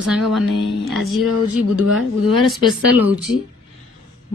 सांग माने आज हूँ बुधवार बुधवार स्पेशल हूँ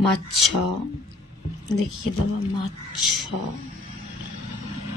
माछ देखिए दबा माछ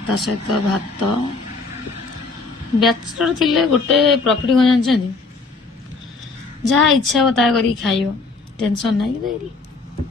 ता सहित भात बैचलर थिले गोटे प्रॉपर्टी को जानछन जहाँ इच्छा हो ता करी खाइयो टेंशन नहीं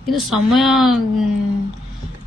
कि समय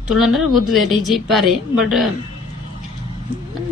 तुलन बहुत लेट हो पारे बट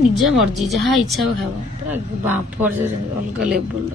निज मर्जी जहाँ इच्छा हो खाओ पूरा बांफर अलग लेवल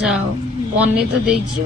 जाओ बन तो देखिए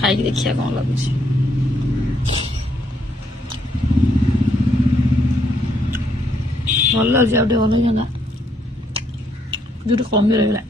खाई देखिया कौन लगुच भल लगे आउ भल लगे जो कमी रहा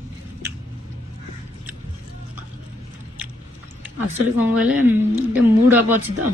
एक्चुअली कौन कहले मुड अप अच्छी तो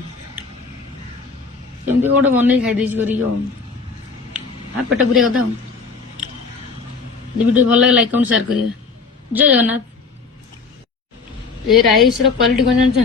कमी गोटे बन खाई कर पेट पूरा कथा वीडियो भल लगे लाइक कमेंट शेयर करिए जय जगन्नाथ ये राइस क्वालिटी कौन जानते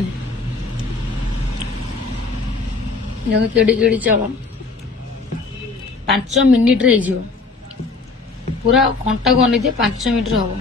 केड़ी केड़ी चाउल 5 मिनिट रे पूरा घंटा को अन 5 मिनिट हम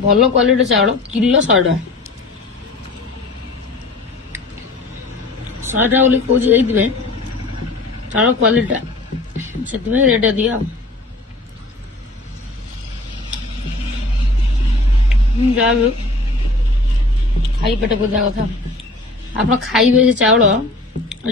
भल क्वालिटी चाउल किलो 100 टका 100 टका बोली कौन चाउल क्वालिटी से रेट दिया जहाँ भी खाई पेट पूजा कथा आप खाइबे से चाउल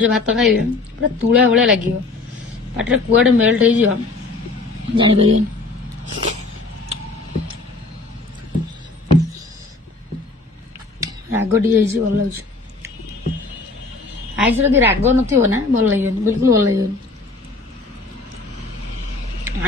जो भात खाइबे पूरा तुला भाया लगे पाटे कुआडे मेल्ट हो जापर राग टी भल लगे आईस राग नथिबो ना भल लगे बिल्कुल भल लगे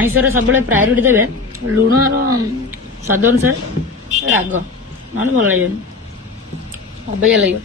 आईसर सब प्रायोरिटी देवे लुण स्वाद अनुसार राग ना भल लगे अबैया लगे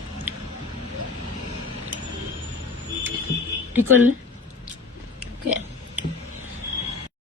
ठीक कहले।